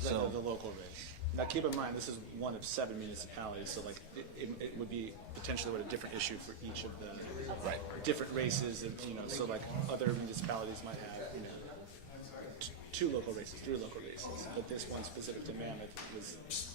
So the local race. Now, keep in mind, this is one of 7 municipalities, so like it would be potentially a different issue for each of the different races. And, so like other municipalities might have 2 local races, 3 local races, but this one specific to Mammoth was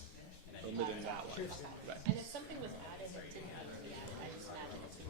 omitted in that one. Right. And if something was added that didn't need to be added, I just added it to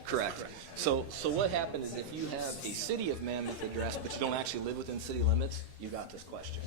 it. correct. So what happened is if you have a city of Mammoth address, but you don't actually live within city limits, you got this question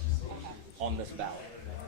on this ballot.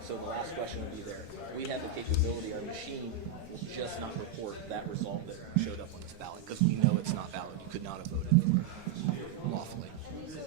So the last question will be there. We have the capability, our machine will just not report that result that showed up on this ballot because we know it's not valid. You could not have voted for it lawfully. So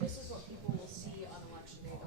this is what people will see on election day.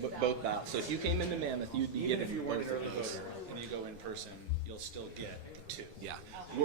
They'll be Both ballots. So if you came into Mammoth, you'd be Even given if you weren't an both of early those. voter and you go in person, you'll still get the 2. Yeah.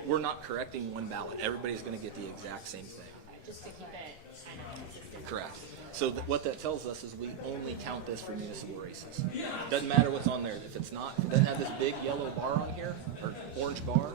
We're not correcting one ballot. Everybody's going to get the exact same thing. just to keep it kind of consistent. Correct. So what that tells us is we only count this for municipal races. Doesn't matter what's on there. If it doesn't have this big yellow bar on here, or orange bar,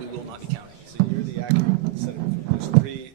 we will not be counting. So you're the accurate set of, there's 3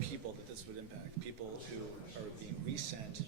people that this would impact. People who are being resent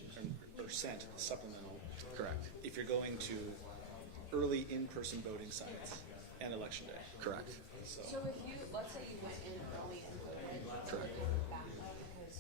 or sent supplemental. Correct. If you're going to early in-person voting sites and election day. Correct. So if you, let's say you went in early and voted, Correct. and you back up because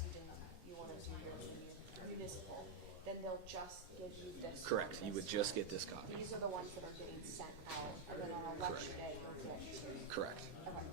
you wanted to do your municipal, then they'll just give you this. Correct. one, You would this. just get this copy. These are the ones that are getting sent out, and then on election day you'll get. Correct. Okay.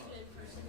Even in person.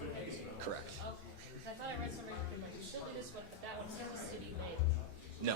Correct. Oh, 'cause I thought I read somewhere you could like you still do this one, but that one says city made. No.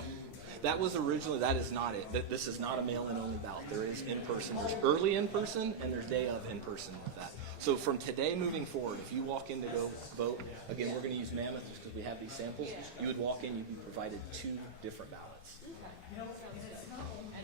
That was originally, that is not it. This is not a mail-in only ballot. There is in-person, there's early in-person, and there's day of in-person with that. So from today moving forward, if you walk in to go vote, again, we're going to use Mammoth just because we have these samples, you would walk in, you'd be provided 2 different ballots.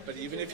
But even if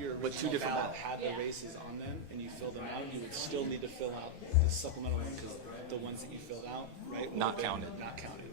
your But 2 original different ballot ballots. had the races on them and you fill them out, you would still need to fill out the supplemental one because the ones that you filled out, right? would Not have been counted. Not counted.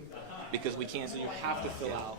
Because we can't, So you have to fill out.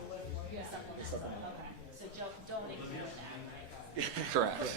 Yeah. Supplemental. Okay. So don't ignore that. correct.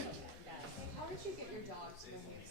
How did you get your dogs when you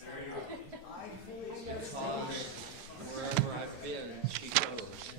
Wherever I've been, she goes.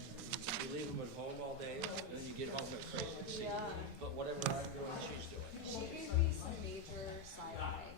You leave them at home all day, and then you get home at crazy. Yeah. But whatever I'm doing, she's doing. She gave me some major side eye.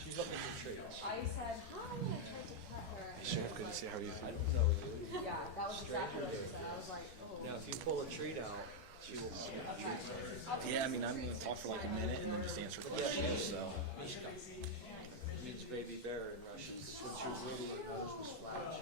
She's looking for treats. I said, hi, and I tried to pet her. Sure, good to see how you. I don't know you. Yeah, that was exactly what she said. I was like, oh. Now, if you pull a treat out, she will pull a treat out. Yeah, I mean, I'm going to talk for like a minute and then just answer questions, so. Mishka. Means baby bear in Russian. Since your little nose was flat.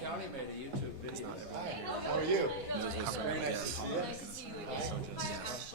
County made a YouTube video. How are you? Very nice. Nice to see you again.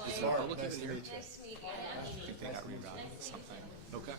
Is there a public even here? Nice to meet you. They got rerouted to something. Okay.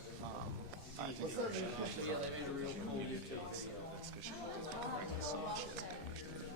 Yeah, they made a real cool YouTube. So that's good. She has been correctly so she has a good understanding.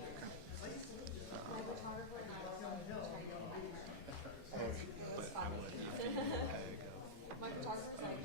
My photographer and I will try to get him. But I will let you go. My photographer's like,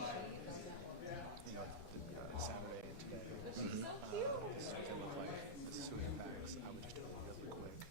Saturday and today. she's so cute. This is what they look like. This is who impacts. I would just do it really quick.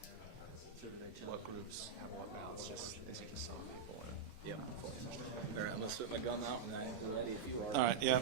What groups have what ballots? Just as you just saw people. Yep. All right, I'm going to spit my gum out and I'm ready if you are. All right. Yeah.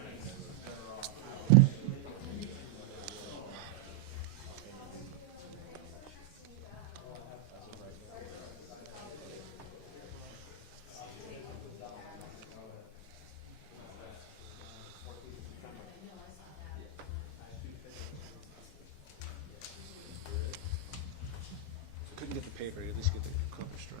Couldn't get the paper, at least get the cover straight.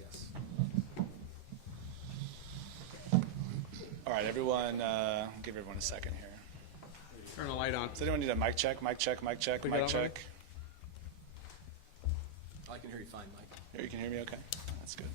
Yes. All right, everyone, give everyone a second here. Turn the light on. Does anyone need a mic check? Mic check, mic check, We mic got check. I can hear you fine, Mike. Here, you can hear me okay? That's good.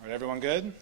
All right, everyone good?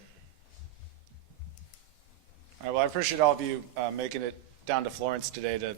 All right, well, I appreciate all of you making it down to Florence today to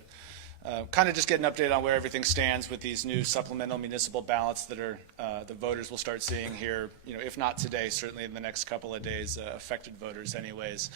kind of just get an update on where everything stands with these new supplemental municipal ballots that are the voters will start seeing here, if not today, certainly in the next couple of days, affected voters anyways.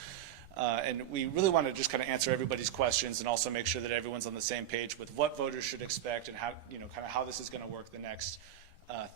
And we really want to just kind of answer everybody's questions and also make sure that everyone's on the same page with what voters should expect and how, kind of how this is going to work the next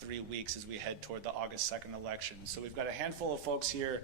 3 weeks as we head toward the August 2nd election. So we've got a handful of folks here,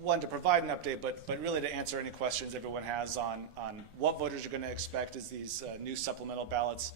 one to provide an update, but really to answer any questions everyone has on what voters are going to expect as these new supplemental ballots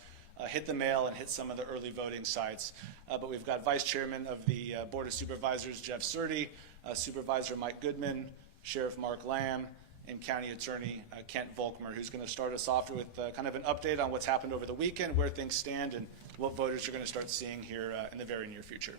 hit the mail and hit some of the early voting sites. But we've got Vice Chairman of the Board of Supervisors, Jeff Surdy, Supervisor Mike Goodman, Sheriff Mark Lamb, and County Attorney Kent Volkmer, who's going to start us off with kind of an update on what's happened over the weekend, where things stand, and what voters are going to start seeing here in the very near future.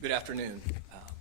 Good afternoon.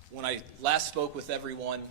When I last spoke with everyone,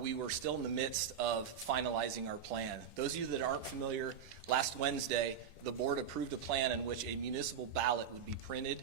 we were still in the midst of finalizing our plan. Those of you that aren't familiar, last Wednesday, the board approved a plan in which a municipal ballot would be printed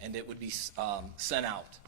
and it would be sent out.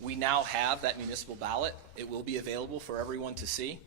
We now have that municipal ballot. It will be available for everyone to see.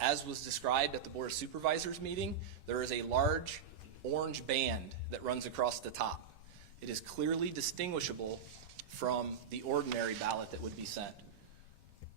As was described at the Board of Supervisors meeting, there is a large orange band that runs across the top. It is clearly distinguishable from the ordinary ballot that would be sent,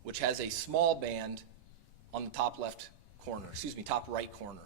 which has a small band on the top left corner, top right corner.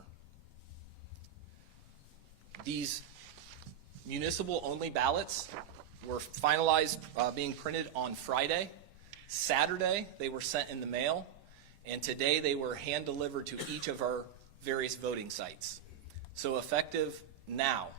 These municipal only ballots were finalized being printed on Friday. Saturday, they were sent in the mail, and today they were hand delivered to each of our various voting sites. So effective now,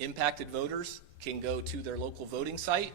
impacted voters can go to their local voting site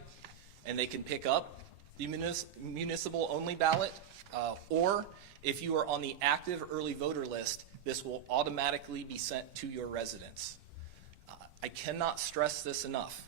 and they can pick up the municipal only ballot, or if you are on the active early voter list, this will automatically be sent to your residence. I cannot stress this enough.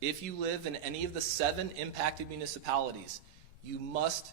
If you live in any of the 7 impacted municipalities, you must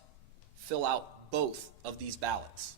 fill out both of these ballots.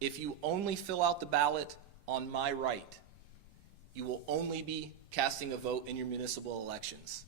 If you only fill out the ballot on my right, you will only be casting a vote in your municipal elections.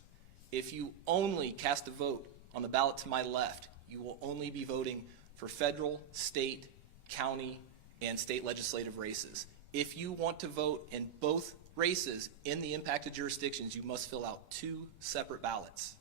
If you only cast a vote on the ballot to my left, you will only be voting for federal, state, county, and state legislative races. If you want to vote in both races in the impacted jurisdictions, you must fill out 2 separate ballots.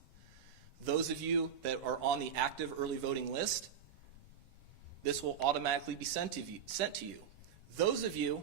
Those of you that are on the active early voting list, this will automatically be sent to you. Those of you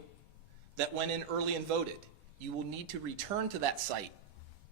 that went in early and voted, you will need to return to that site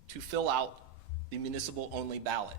to fill out the municipal only ballot.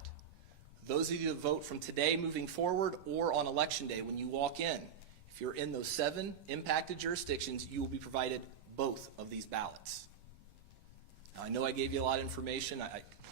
Those of you that vote from today moving forward or on election day when you walk in, if you're in those 7 impacted jurisdictions, you will be provided both of these ballots. Now, I know I gave you a lot of information.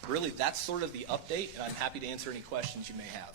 Really, that's sort of the update, and I'm happy to answer any questions you may have.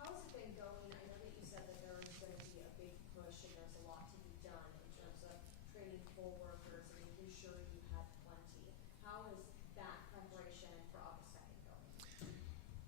How has it been going? I know that you said that there was going to be a big push and there's a lot to be done in terms of training poll workers and making sure you had plenty. How is that preparation for August 2nd going?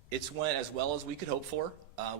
It's went as well as we could hope for.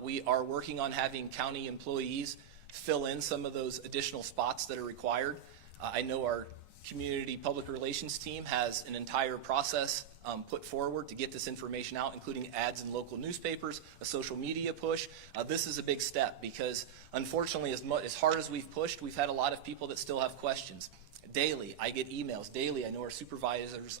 We are working on having county employees fill in some of those additional spots that are required. I know our community public relations team has an entire process put forward to get this information out, including ads in local newspapers, a social media push. This is a big step because, unfortunately, as hard as we've pushed, we've had a lot of people that still have questions. Daily, I get emails. Daily, I know our supervisors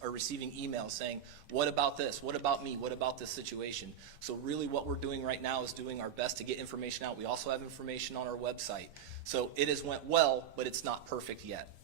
are receiving emails saying, what about this? What about me? What about this situation? So really what we're doing right now is doing our best to get information out. We also have information on our website. So it has went well, but it's not perfect yet.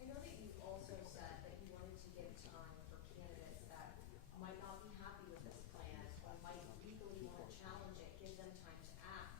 I know that you also said that you wanted to give time for candidates that might not be happy with this plan or might legally want to challenge it, give them time to act.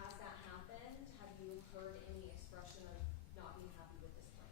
Has that happened? Have you heard any expression of not being happy with this plan?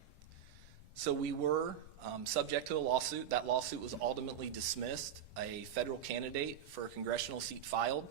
So we were subject to a lawsuit. That lawsuit was ultimately dismissed. A federal candidate for a congressional seat filed.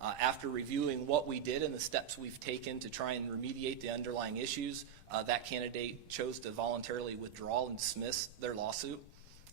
After reviewing what we did and the steps we've taken to try and remediate the underlying issues, that candidate chose to voluntarily withdraw and dismiss their lawsuit.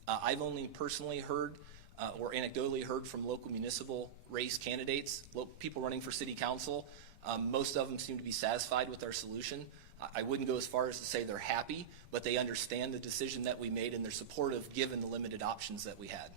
I've only personally heard or anecdotally heard from local municipal race candidates, people running for city council. Most of them seem to be satisfied with our solution. I wouldn't go as far as to say they're happy, but they understand the decision that we made and they're supportive given the limited options that we had.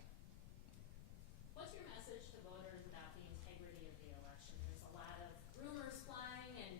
What's your message to voters about the integrity of the election? There's a lot of rumors flying and,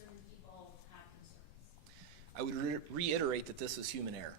certain people have concerns. I would reiterate that this is human error.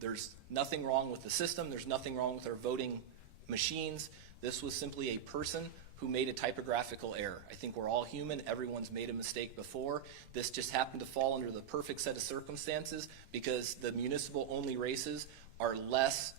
There's nothing wrong with the system. There's nothing wrong with our voting machines. This was simply a person who made a typographical error. I think we're all human. Everyone's made a mistake before. This just happened to fall under the perfect set of circumstances because the municipal-only races are less,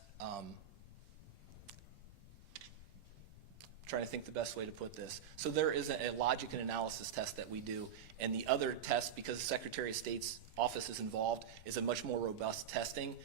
trying to think the best way to put this. So there is a logic and analysis test that we do, and the other test, because the Secretary of State's office is involved, is a much more robust testing.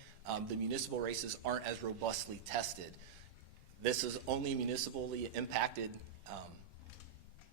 The municipal races aren't as robustly tested. This is only municipally impacted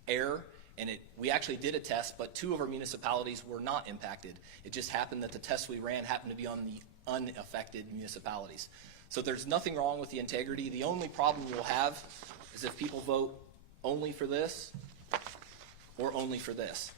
error, and we actually did a test, but 2 of our municipalities were not impacted. It just happened that the test we ran happened to be on the unaffected municipalities. So there's nothing wrong with the integrity. The only problem we'll have is if people vote only for this or only for this.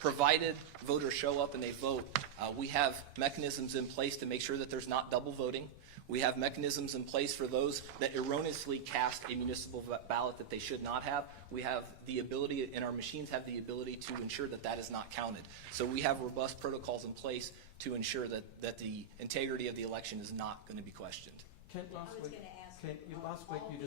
Provided voters show up and they vote, we have mechanisms in place to make sure that there's not double voting. We have mechanisms in place for those that erroneously cast a municipal ballot that they should not have. We have the ability, and our machines have the ability to ensure that that is not counted. So we have robust protocols in place to ensure that the integrity of the election is not going to be questioned. Kent, last I was week, gonna ask Kent, you, last week all you the-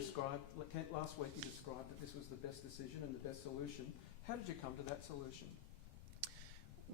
described that this was the best decision and the best solution. How did you come to that solution?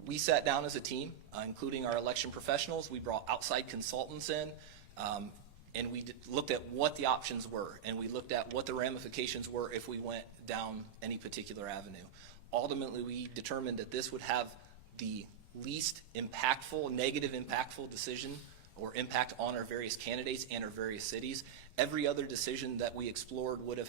We sat down as a team, including our election professionals. We brought outside consultants in, and we looked at what the options were, and we looked at what the ramifications were if we went down any particular avenue. Ultimately, we determined that this would have the least impactful, negative impactful decision or impact on our various candidates and our various cities. Every other decision that we explored would have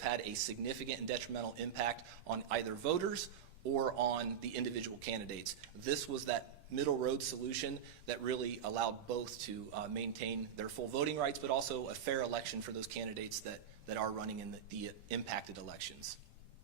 had a significant and detrimental impact on either voters or on the individual candidates. This was that middle road solution that really allowed both to maintain their full voting rights, but also a fair election for those candidates that are running in the impacted elections.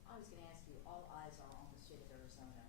I was going to ask you, all eyes are on the state of Arizona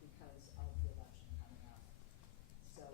because of the election coming up. So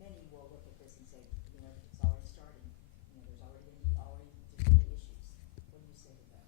many will look at this and say, it's already starting. There's already different issues. What do you say to that?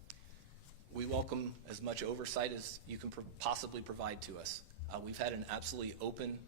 We welcome as much oversight as you can possibly provide to us. We've had an absolutely open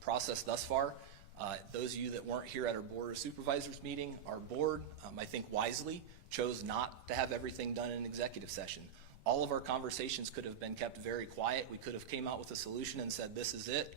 process thus far. Those of you that weren't here at our Board of Supervisors meeting, our board, I think wisely, chose not to have everything done in executive session. All of our conversations could have been kept very quiet. We could have came out with a solution and said, this is it,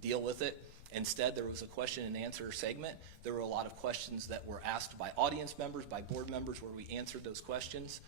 deal with it. Instead, there was a question and answer segment. There were a lot of questions that were asked by audience members, by board members, where we answered those questions.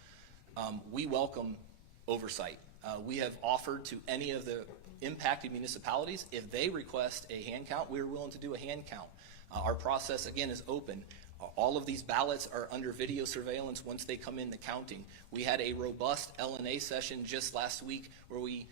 We welcome oversight. We have offered to any of the impacted municipalities, if they request a hand count, we're willing to do a hand count. Our process, again, is open. All of these ballots are under video surveillance once they come in the counting. We had a robust L&A session just last week where we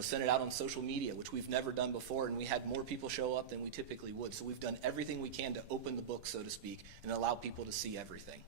sent it out on social media, which we've never done before, and we had more people show up than we typically would. So we've done everything we can to open the book, so to speak, and allow people to see everything.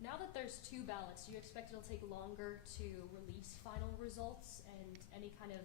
Now that there's 2 ballots, do you expect it'll take longer to release final results, and any kind of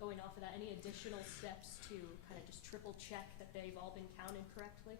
going off of that, any additional steps to kind of just triple check that they've all been counted correctly?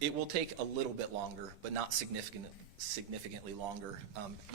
It will take a little bit longer, but not significantly longer.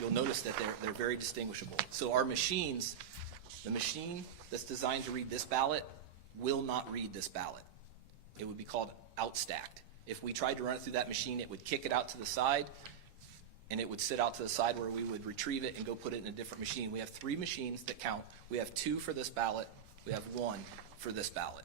You'll notice that they're very distinguishable. So our machines, the machine that's designed to read this ballot will not read this ballot. It would be called outstacked. If we tried to run it through that machine, it would kick it out to the side, and it would sit out to the side where we would retrieve it and go put it in a different machine. We have 3 machines that count. We have 2 for this ballot. We have 1 for this ballot.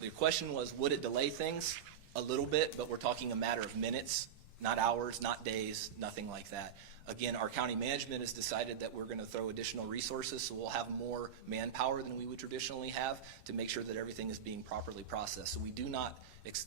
The question was, would it delay things? A little bit, but we're talking a matter of minutes, not hours, not days, nothing like that. Again, our county management has decided that we're going to throw additional resources, so we'll have more manpower than we would traditionally have to make sure that everything is being properly processed. So we do not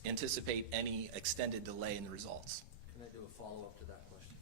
anticipate any extended delay in the results. Can I do a follow-up to that question?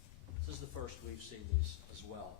This is the first we've seen these as well.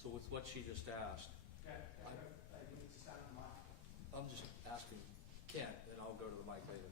So with what she just asked, I'm just asking Kent, and I'll go to the mic later.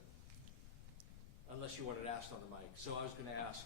Unless you wanted asked on the mic. So I was going to ask.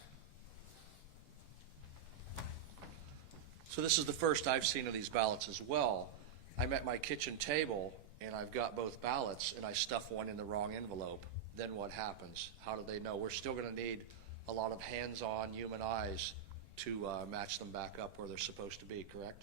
So this is the first I've seen of these ballots as well. I'm at my kitchen table, and I've got both ballots, and I stuff one in the wrong envelope. Then what happens? How do they know? We're still going to need a lot of hands-on human eyes to match them back up where they're supposed to be, correct?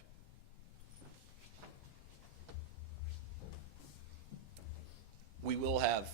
We will have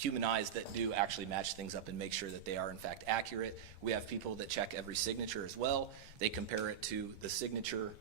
human eyes that do actually match things up and make sure that they are in fact accurate. We have people that check every signature as well. They compare it to the signature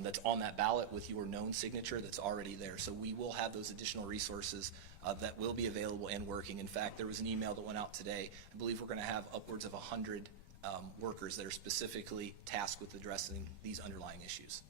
that's on that ballot with your known signature that's already there. So we will have those additional resources that will be available and working. In fact, there was an email that went out today. I believe we're going to have upwards of 100 workers that are specifically tasked with addressing these underlying issues.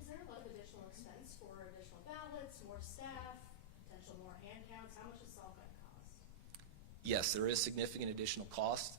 Is there a lot of additional expense for additional ballots, more staff, potential more hand counts? How much is this all going to cost? Yes, there is significant additional cost,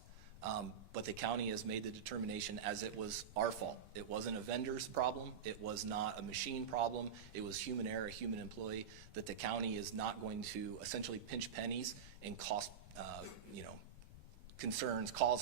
but the county has made the determination as it was our fault. It wasn't a vendor's problem. It was not a machine problem. It was human error, a human employee, that the county is not going to essentially pinch pennies and cause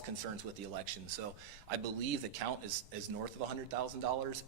concerns with the election. So I believe the count is north of $100,000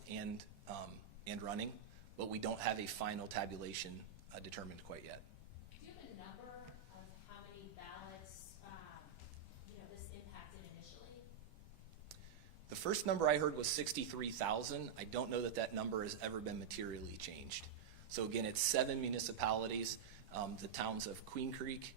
and running, but we don't have a final tabulation determined quite yet. Do you have a number of how many ballots, this impacted initially? The first number I heard was 63,000. I don't know that that number has ever been materially changed. So again, it's 7 municipalities, the towns of Queen Creek,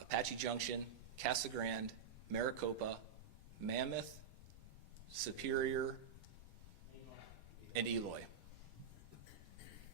Apache Junction, Casa Grande, Maricopa, Mammoth, Superior, and Eloy.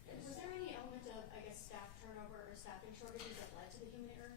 Was there any element of, staff turnover or staffing shortages that led to the human error?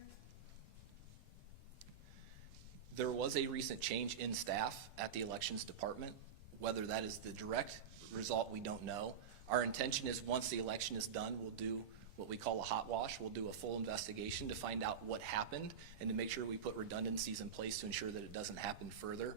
There was a recent change in staff at the elections department. Whether that is the direct result, we don't know. Our intention is once the election is done, we'll do what we call a hot wash. We'll do a full investigation to find out what happened and to make sure we put redundancies in place to ensure that it doesn't happen further.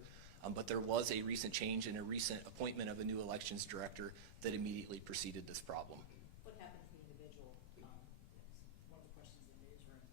But there was a recent change and a recent appointment of a new elections director that immediately preceded this problem. What happened to the individual, one of the questions in the newsroom,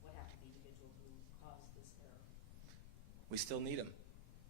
what happened to the individual who caused this error? We still need them.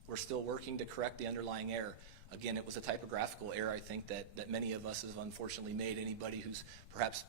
We're still working to correct the underlying error. Again, it was a typographical error, I think, that many of us have unfortunately made. Anybody who's perhaps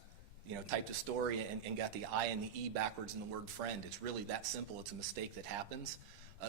typed a story and got the I and the E backwards in the word friend. It's really that simple. It's a mistake that happens.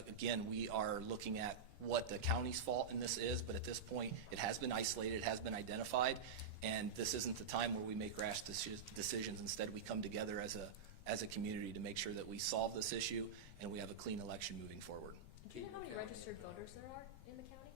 Again, we are looking at what the county's fault in this is, but at this point, it has been isolated, it has been identified, and this isn't the time where we make rash decisions. Instead, we come together as a community to make sure that we solve this issue and we have a clean election moving forward. Do you know how many registered voters there are in the county?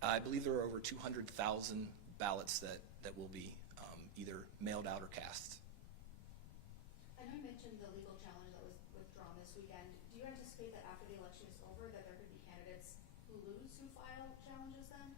I believe there are over 200,000 ballots that will be either mailed out or cast. I know you mentioned the legal challenge that was withdrawn this weekend. Do you anticipate that after the election is over that there could be candidates who lose who file challenges then?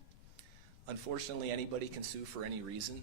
Unfortunately, anybody can sue for any reason.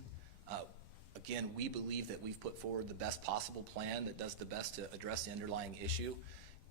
Again, we believe that we've put forward the best possible plan that does the best to address the underlying issue.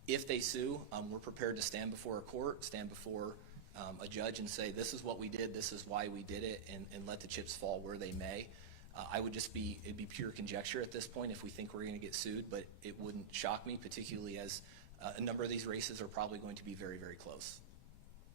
If they sue, we're prepared to stand before a court, stand before a judge and say, this is what we did, this is why we did it, and let the chips fall where they may. It'd be pure conjecture at this point if we think we're going to get sued, but it wouldn't shock me, particularly as a number of these races are probably going to be very, very close.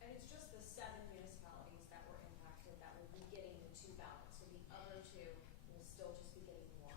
And it's just the 7 municipalities that were impacted that will be getting the 2 ballots, so the other 2 will still just be getting 1.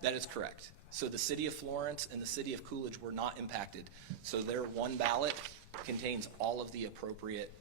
That is correct. So the city of Florence and the city of Coolidge were not impacted. So their 1 ballot contains all of the appropriate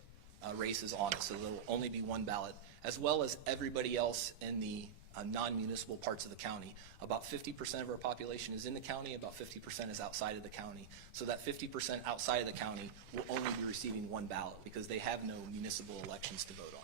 races on it. So there will only be 1 ballot, as well as everybody else in the non-municipal parts of the county. About 50% of our population is in the county, about 50% is outside of the county. So that 50% outside of the county will only be receiving 1 ballot because they have no municipal elections to vote on.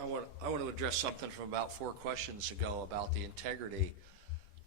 I want to address something from about 4 questions ago about the integrity.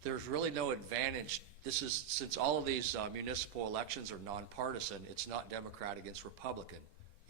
There's really no advantage. Since all of these municipal elections are nonpartisan, it's not Democrat against Republican.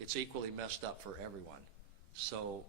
It's equally messed up for everyone. So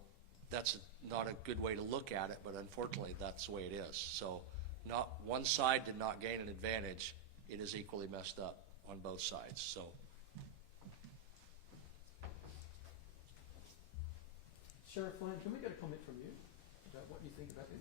that's not a good way to look at it, but unfortunately that's the way it is. So not one side did not gain an advantage. It is equally messed up on both sides. So. Sheriff Lane, can we get a comment from you about what you think about this?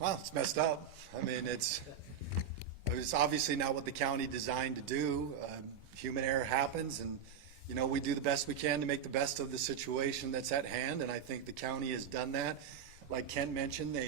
Well, it's messed up. I mean, it's obviously not what the county designed to do. Human error happens, and we do the best we can to make the best of the situation that's at hand, and I think the county has done that. Like Ken mentioned,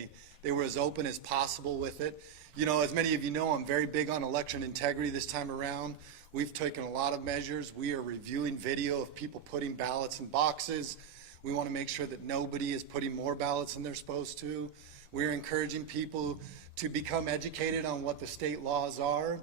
they were as open as possible with it. As many of you know, I'm very big on election integrity this time around. We've taken a lot of measures. We are reviewing video of people putting ballots in boxes. We want to make sure that nobody is putting more ballots than they're supposed to. We're encouraging people to become educated on what the state laws are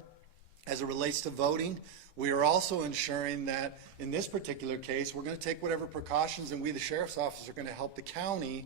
as it relates to voting. We are also ensuring that in this particular case, we're going to take whatever precautions, and we, the sheriff's office, are going to help the county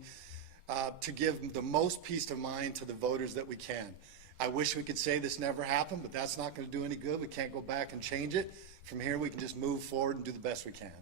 to give the most peace of mind to the voters that we can. I wish we could say this never happened, but that's not going to do any good. We can't go back and change it. From here, we can just move forward and do the best we can.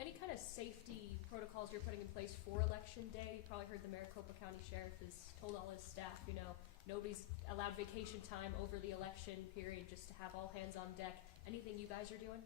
Any kind of safety protocols you're putting in place for election day? You probably heard the Maricopa County Sheriff has told all his staff, you know, nobody's allowed vacation time over the election period, just to have all hands on deck. Anything you guys are doing?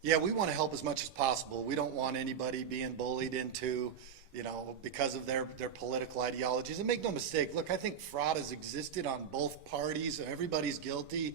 Yeah, we want to help as much as possible. We don't want anybody being bullied into, you know, because of their political ideologies. And make no mistake, look, I think fraud has existed on both parties. Everybody's guilty.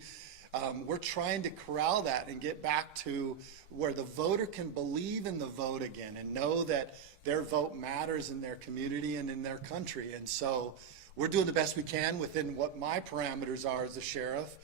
We're trying to corral that and get back to where the voter can believe in the vote again and know that their vote matters in their community and in their country. And so we're doing the best we can within what my parameters are as a sheriff,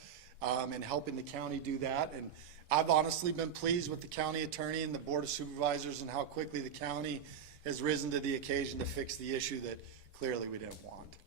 and helping the county do that. And I've honestly been pleased with the county attorney and the board of supervisors and how quickly the county has risen to the occasion to fix the issue that clearly we didn't want.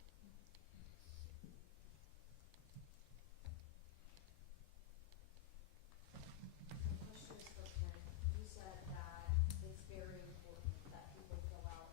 Question is for Ken. You said that it's very important that people fill out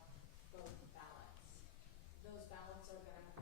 both ballots. Those ballots are gonna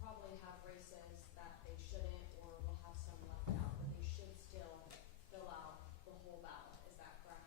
probably have races that they shouldn't, or will have some left out, but they should still fill out the whole ballot. Is that correct?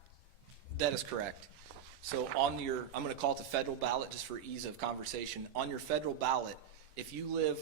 That is correct. So on your, I'm going to call it the federal ballot just for ease of conversation. On your federal ballot, if you live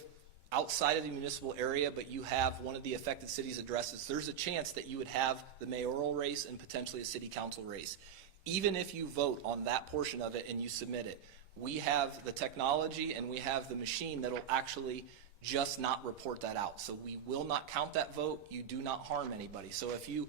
outside of the municipal area, but you have one of the affected cities' addresses, there's a chance that you would have the mayoral race and potentially a city council race. Even if you vote on that portion of it and you submit it, we have the technology and we have the machine that'll actually just not report that out. So we will not count that vote. You do not harm anybody. So if you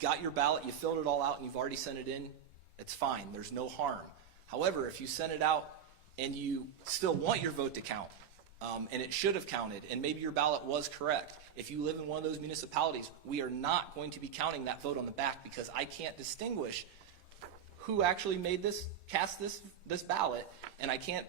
got your ballot, you filled it all out, and you've already sent it in, it's fine. There's no harm. However, if you send it out and you still want your vote to count, and it should have counted, and maybe your ballot was correct, if you live in one of those municipalities, we are not going to be counting that vote on the back, because I can't distinguish who actually made this, cast this ballot, and I can't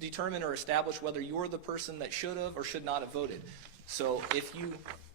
determine or establish whether you're the person that should have or should not have voted. So if you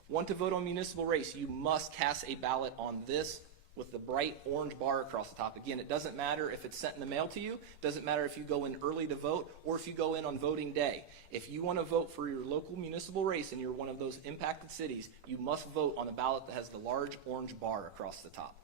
want to vote on municipal race, you must cast a ballot on this with the bright orange bar across the top. Again, it doesn't matter if it's sent in the mail to you. It doesn't matter if you go in early to vote or if you go in on voting day. If you want to vote for your local municipal race and you're one of those impacted cities, you must vote on a ballot that has the large orange bar across the top.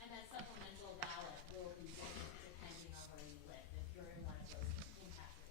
And that supplemental ballot will be different depending on where you live, if you're in one of those impacted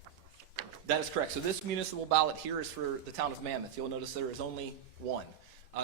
areas. That is correct. So this municipal ballot here is for the town of Mammoth. You'll notice there is only one.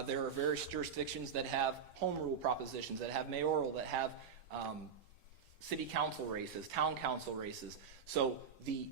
There are various jurisdictions that have home rule propositions, that have mayoral, that have city council races, town council races. So the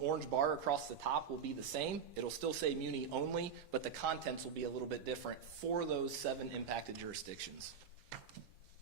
orange bar across the top will be the same. It'll still say muni only, but the contents will be a little bit different for those 7 impacted jurisdictions.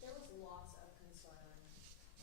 There was lots of concern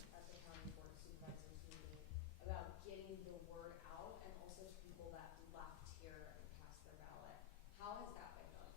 at the county board of supervisors meeting about getting the word out, and also to people that left here and cast their ballot. How has that been going?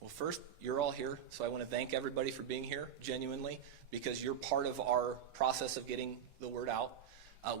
Well, first, you're all here, so I want to thank everybody for being here, genuinely, because you're part of our process of getting the word out.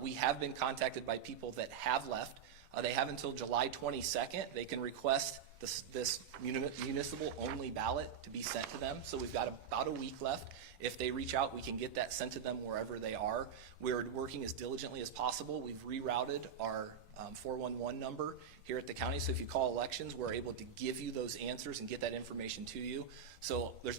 We have been contacted by people that have left. They have until July 22nd. They can request this municipal-only ballot to be sent to them, so we've got about a week left. If they reach out, we can get that sent to them wherever they are. We're working as diligently as possible. We've rerouted our 411 number here at the county, so if you call elections, we're able to give you those answers and get that information to you. So there's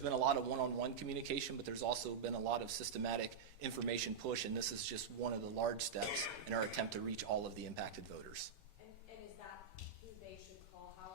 been a lot of one-on-one communication, but there's also been a lot of systematic information push, and this is just one of the large steps in our attempt to reach all of the impacted voters. And is that who they should call? How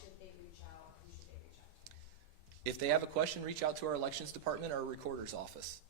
should they reach out? Who should they reach out to? If they have a question, reach out to our elections department or our recorder's office.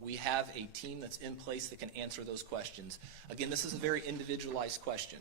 We have a team that's in place that can answer those questions. Again, this is a very individualized question.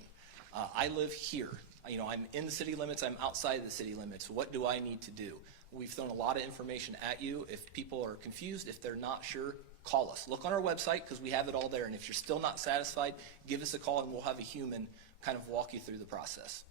I live here. I'm in the city limits. I'm outside of the city limits. What do I need to do? We've thrown a lot of information at you. If people are confused, if they're not sure, call us. Look on our website because we have it all there. And if you're still not satisfied, give us a call and we'll have a human kind of walk you through the process.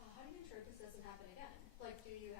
How do you ensure do you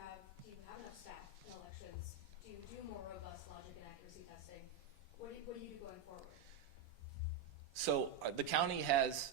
have enough staff in elections? Do you do more robust logic and accuracy testing? What do you do going forward? So the county has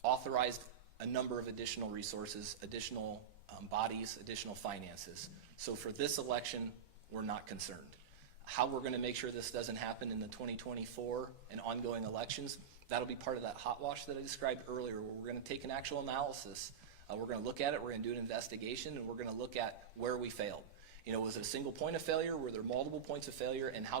authorized a number of additional resources, additional bodies, additional finances. So for this election, we're not concerned. How we're going to make sure this doesn't happen in the 2024 and ongoing elections, that'll be part of that hot wash that I described earlier, where we're going to take an actual analysis. We're going to look at it, we're going to do an investigation, and we're going to look at where we failed. You know, was it a single point of failure? Were there multiple points of failure? And how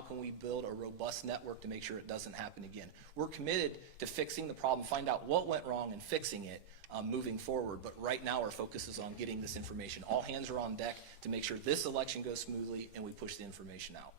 can we build a robust network to make sure it doesn't happen again? We're committed to fixing the problem, find out what went wrong and fixing it moving forward. But right now our focus is on getting this information. All hands are on deck to make sure this election goes smoothly and we push the information out.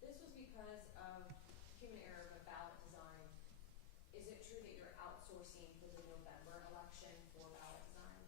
This was because of human error of ballot design. Is it true that you're outsourcing for the November election for ballot design?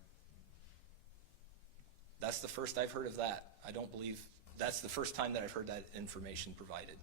That's the first I've heard of that. I don't believe, that's the first time that I've heard that information provided.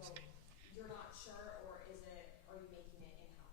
So you're not sure, or are you making it in-house?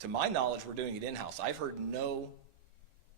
To my knowledge, we're doing it in-house. I've heard no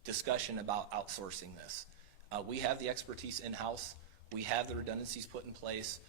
discussion about outsourcing this. We have the expertise in-house. We have the redundancies put in place.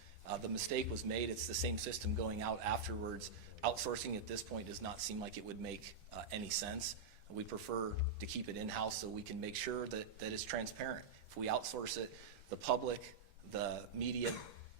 The mistake was made. It's the same system going out afterwards. Outsourcing at this point does not seem like it would make any sense. We prefer to keep it in-house so we can make sure that it's transparent. If we outsource it, the public, the media,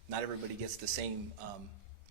not everybody gets the same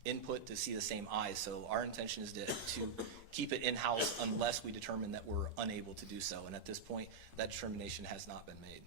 input to see the same eyes. So our intention is to keep it in-house unless we determine that we're unable to do so. And at this point, that determination has not been made.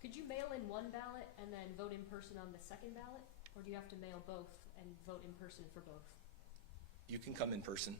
Could you mail in one ballot and then vote in person on the second ballot? Or do you have to mail both and vote in person for both? You can come in person.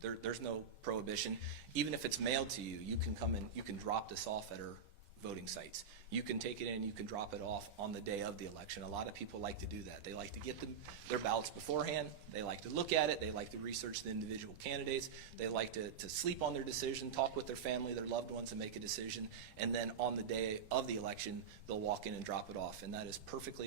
There's no prohibition. Even if it's mailed to you, you can come in, you can drop this off at our voting sites. You can take it in, you can drop it off on the day of the election. A lot of people like to do that. They like to get their ballots beforehand. They like to look at it. They like to research the individual candidates. They like to sleep on their decision, talk with their family, their loved ones, and make a decision. And then on the day of the election, they'll walk in and drop it off. And that is perfectly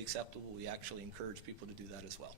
acceptable. We actually encourage people to do that as well.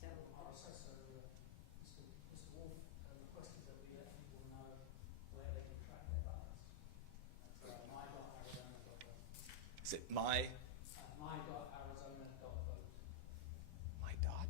So, Mr. Wolf requested that we let people know where they can track their ballots. That's my.arizona.vote. Is it my my.arizona.vote. My dot?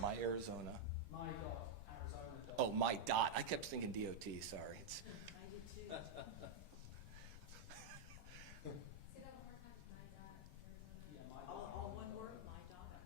My Arizona. My.arizona.vote. Oh, my dot. I kept thinking DOT. Sorry. It's I did too. Say that one more time. My dot, Arizona. Yeah, my All one word, my daughter.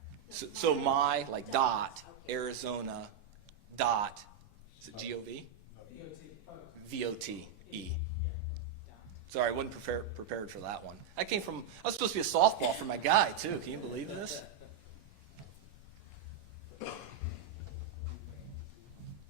so my like dot Arizona dot. Is it G-O-V? V-O-T-E. Sorry, I wasn't prepared for that one. I was supposed to be a softball for my guy too. Can you believe this?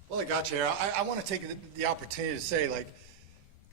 Well, I got you here. I want to take the opportunity to say, like,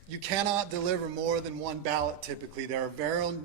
you cannot deliver more than one ballot typically. There are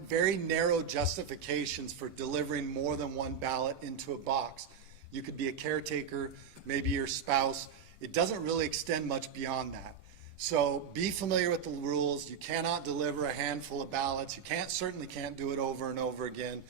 very narrow justifications for delivering more than one ballot into a box. You could be a caretaker, maybe your spouse. It doesn't really extend much beyond that. So be familiar with the rules. You cannot deliver a handful of ballots. You certainly can't do it over and over again.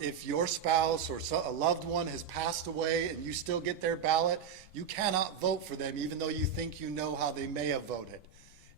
If your spouse or a loved one has passed away and you still get their ballot, you cannot vote for them even though you think you know how they may have voted.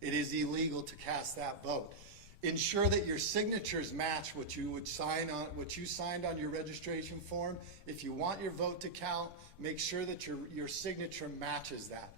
It is illegal to cast that vote. Ensure that your signatures match what you signed on your registration form. If you want your vote to count, make sure that your signature matches that.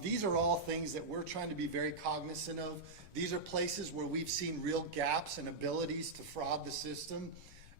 These are all things that we're trying to be very cognizant of. These are places where we've seen real gaps and abilities to fraud the system.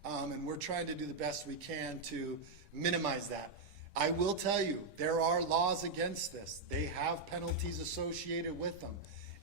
And we're trying to do the best we can to minimize that. I will tell you, there are laws against this. They have penalties associated with them.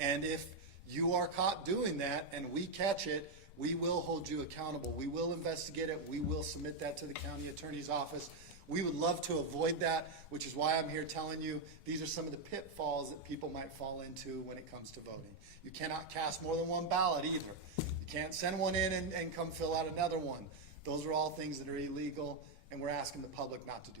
And if you are caught doing that and we catch it, we will hold you accountable. We will investigate it. We will submit that to the county attorney's office. We would love to avoid that, which is why I'm here telling you these are some of the pitfalls that people might fall into when it comes to voting. You cannot cast more than one ballot either. You can't send one in and come fill out another one. Those are all things that are illegal, and we're asking the public not to do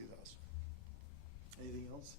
those. Anything else?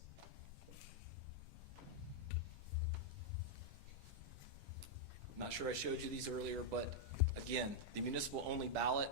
I'm not sure I showed you these earlier, but again, the municipal only ballot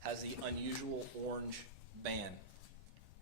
has the unusual orange band.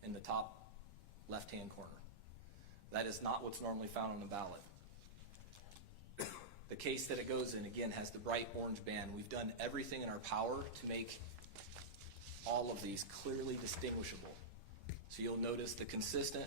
in the top left-hand corner. That is not what's normally found on a ballot. The case that it goes in, again, has the bright orange band. We've done everything in our power to make all of these clearly distinguishable. So you'll notice the consistent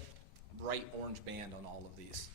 bright orange band on all of these.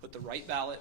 Put the right ballot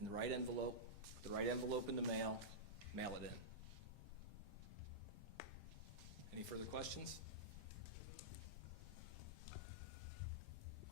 in the right envelope, put the right envelope in the mail it in. Any further questions?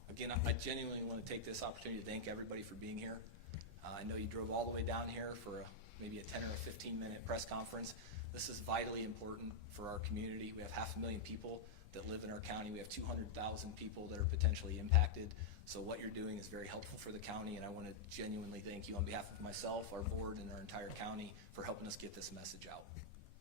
Again, I genuinely want to take this opportunity to thank everybody for being here. I know you drove all the way down here for maybe a 10 or a 15-minute press conference. This is vitally important for our community. We have 500,000 people that live in our county. We have 200,000 people that are potentially impacted. So what you're doing is very helpful for the county, and I want to genuinely thank you on behalf of myself, our board, and our entire county for helping us get this message out.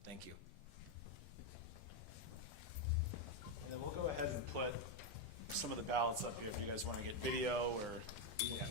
Thank you. And then we'll go ahead and put some of the ballots up here if you guys want to get video or. Yeah.